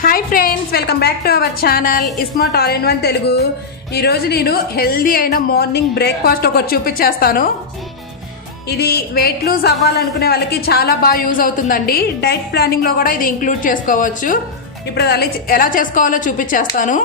Hi friends, welcome back to our channel smart all in one Telugu. ఈరోజు నేను healthy అయిన morning breakfast ఒకటి చూపించేస్తాను. ఇది వెయిట్ లూజ్ అవ్వాలనుకునే వాళ్ళకి చాలా బాగా యూజ్ అవుతుందండి. డైట్ ప్లానింగ్లో కూడా ఇది ఇంక్లూడ్ చేసుకోవచ్చు. ఇప్పుడు అది ఎలా చేసుకోవాలో చూపించేస్తాను.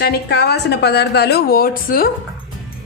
దానికి కావాల్సిన పదార్థాలు ఓట్స్,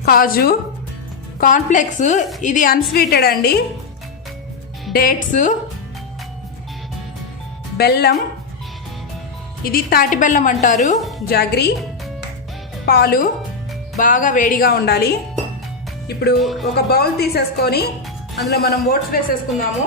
కాజు, కార్న్ఫ్లెక్స్, ఇది అన్స్వీటెడ్ అండి, డేట్స్, బెల్లం, ఇది తాటి బెల్లం అంటారు, జాగ్రీ, పాలు బాగా వేడిగా ఉండాలి. ఇప్పుడు ఒక బౌల్ తీసేసుకొని అందులో మనం ఓట్స్ వేసేసుకుందాము.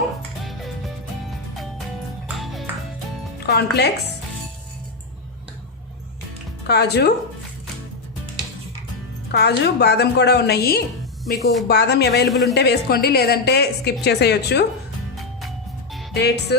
కార్న్ఫ్లెక్స్, కాజు, బాదం కూడా ఉన్నాయి. మీకు బాదం అవైలబుల్ ఉంటే వేసుకోండి, లేదంటే స్కిప్ చేసేయచ్చు. డేట్స్,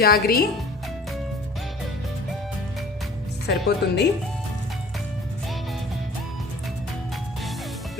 జాగ్రీ సరిపోతుంది.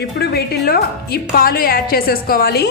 ఇప్పుడు వీటిల్లో ఈ పాలు యాడ్ చేసేసుకోవాలి.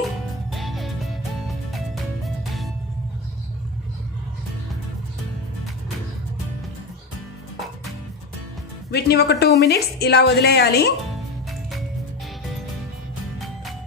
వీటిని ఒక 2 minutes ఇలా వదిలేయాలి.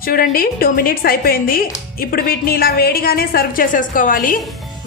చూడండి, 2 minutes అయిపోయింది. ఇప్పుడు వీటిని ఇలా వేడిగానే సర్వ్ చేసేసుకోవాలి.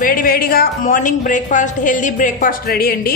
వేడిగా morning breakfast, healthy breakfast ready అండి.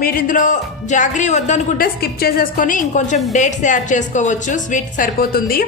మీరు ఇందులో జాగ్రీ వద్దనుకుంటే స్కిప్ చేసేసుకొని ఇంకొంచెం డేట్స్ యాడ్ చేసుకోవచ్చు, స్వీట్ సరిపోతుంది.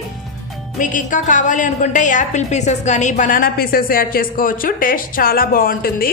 మీకు ఇంకా కావాలి అనుకుంటే యాపిల్ పీసెస్ కానీ బనానా పీసెస్ యాడ్ చేసుకోవచ్చు, టేస్ట్ చాలా బాగుంటుంది.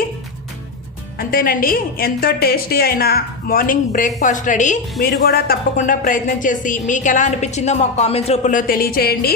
అంతేనండి, ఎంతో టేస్టీ అయిన మార్నింగ్ బ్రేక్ఫాస్ట్ రెడీ. మీరు కూడా తప్పకుండా ప్రయత్నం చేసి మీకు ఎలా అనిపించిందో మాకు కామెంట్స్ రూపంలో తెలియచేయండి.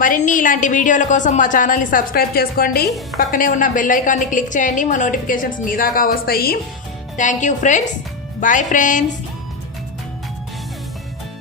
మరిన్ని ఇలాంటి వీడియోల కోసం మా ఛానల్ని సబ్స్క్రైబ్ చేసుకోండి. పక్కనే ఉన్న బెల్ ఐకాన్ని క్లిక్ చేయండి, మా నోటిఫికేషన్స్ మీ దాకా వస్తాయి. Thank you friends. Bye friends.